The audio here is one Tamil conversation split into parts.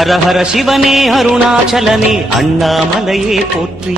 ஹர ஹர சிவனே அருணாச்சலனே அண்ணாமலையே போற்றி.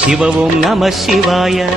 சிவ ஓம் நம சிவாய.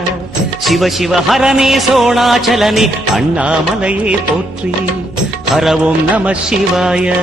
சிவ சிவ ஹரனே சோணாச்சலனே அண்ணாமலையே போற்றி. ஹர ஓம் நம சிவாய.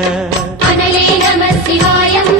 அனலே நம சிவாயம்,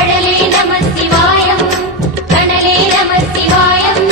அழலே நம சிவாயம், கனலே நம சிவாயம்,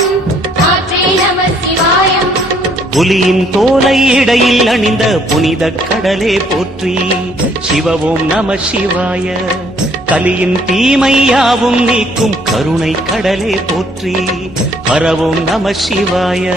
ஆற்றே நம சிவாயம். புலியின் தோலை இடையில் அணிந்த புனித கடலே போற்றி. சிவ ஓம் நம சிவாய. கலியின் தீமையாவும் நீக்கும் கருணை கடலே போற்றி. ஹர ஓம் நம சிவாய.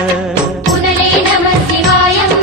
புனலே நம சிவாயம்,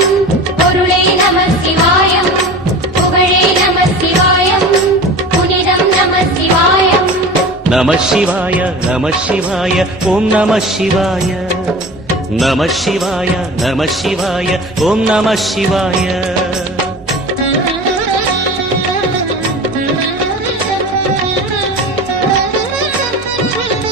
பொருளே நம சிவாயம், புகழே நம சிவாயம், புனிதம் நம சிவாயம். நம சிவாய நம சிவாய ஓம் நம சிவாய. நம சிவாய நம சிவாய ஓம் நம சிவாய.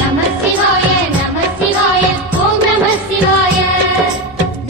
நம சிவாய நம சிவாய ஓம் நம சிவாய.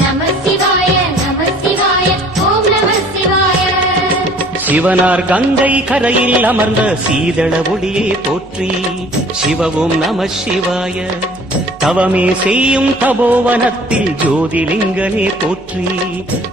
நம சிவாய நம சிவாய ஓம் நம சிவாய. சிவனார் கங்கை கரையில் அமர்ந்த சீதள ஒளியே போற்றி. சிவ ஓம் நம சிவாய. தவமே செய்யும் தபோவனத்தில் ஜோதிலிங்கனே போற்றி.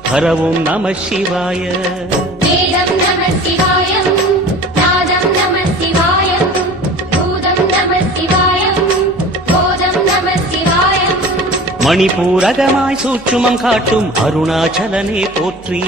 ஹர ஓம் நம சிவாய. வேதம் நம சிவாயம், நாதம் நம சிவாயம், பூதம் நம சிவாயம், போதம் நம சிவாயம். மணிபூரகமாய் சூட்சுமம் காட்டும் அருணாச்சலனே போற்றி.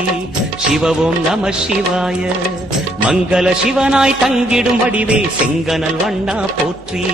சிவ ஓம் நம சிவாய. மங்கள சிவனாய் தங்கிடும் வடிவே செங்கனல் வண்ணா போற்றி.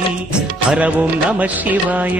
ஹர ஓம் நம சிவாய.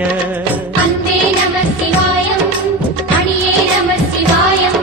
அன்பே நம சிவாயம், அணியே நம சிவாயம்,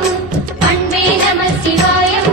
அன்பே நம சிவாயம்,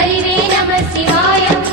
அறிவே நம சிவாயம்.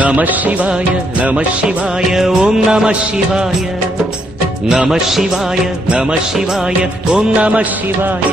நம சிவாய நம சிவாய ஓம் நம சிவாய. நம சிவாய நம சிவாய ஓம் நம சிவாய.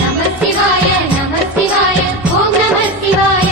நம சிவாய நம சிவாய ஓம் நம சிவாய.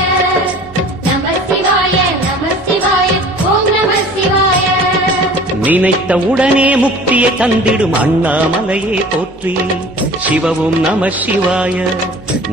நம சிவாய நம சிவாய ஓம் நம சிவாய. நினைத்த உடனே முக்தியை தந்திடும் அண்ணாமலையே போற்றி. சிவ ஓம் நம சிவாய.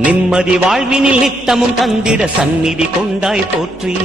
நிம்மதி வாழ்வினில் நித்தமும் தந்திட சந்நிதி கொண்டாய் போற்றி.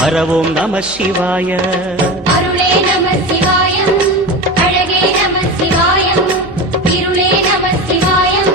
ஹர ஓம் நம சிவாய. அருளே நம சிவாயம், அழகே நம சிவாயம், இருளே நம சிவாயம்,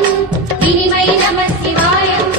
இனிமை நம சிவாயம்.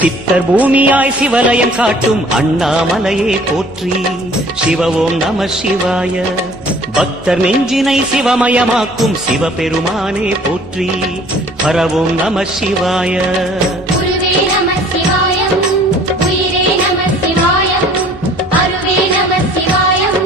சித்தர் பூமியாய் சிவலயம் காட்டும் அண்ணாமலையே போற்றி. சிவ ஓம் நம சிவாய. பக்தர் நெஞ்சினை சிவமயமாக்கும் சிவபெருமானே போற்றி. ஹர ஓம் நம சிவாய. குருவே நம சிவாயம், உயிரே நம சிவாயம், அருவே நம சிவாயம்,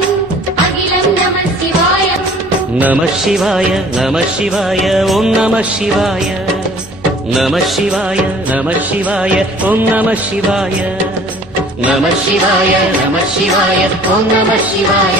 அகிலம் நம சிவாயம். நம சிவாய நம சிவாய ஓம் நம சிவாய. நம சிவாய நம சிவாய ஓம் நம சிவாய. நம சிவாய நம சிவாய ஓம் நம சிவாய.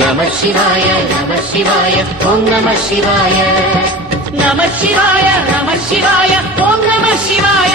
நம சிவாய நம சிவாய ஓம் நம சிவாய. நம சிவாய நம சிவாய ஓம் நம சிவாய.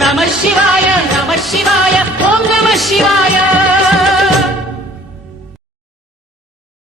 நம சிவாய நம சிவாய ஓம் நம சிவாய.